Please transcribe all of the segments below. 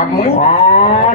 kamu.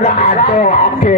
Ada oke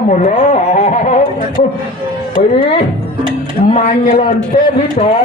mulu. Wih, manyelonte gitu.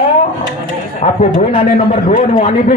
Apa boleh nane nomor 2 nih wani bi?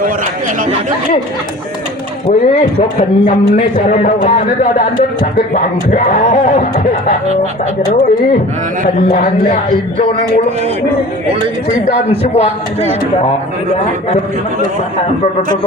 Orang elok ada. Wih, kok kenyam nih cara makannya tuh ada andun sakit banget. Tak jeruk. Wih, kenyamnya Itu nang ulang uling pidan semua.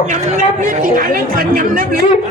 Nyamnya beli tinggalin kan nyamnya beli.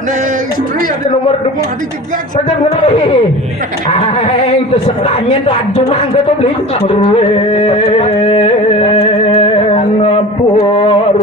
Ane istri ada nomor 2 di tiga. saja ngerti. Aing tuh sekanya tuh adu mangga tuh beli. Ngapur.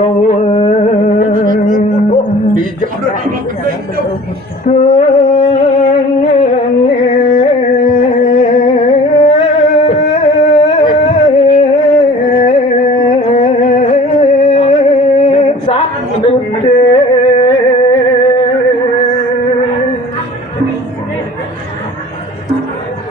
Hijau dah.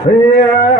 Yeah.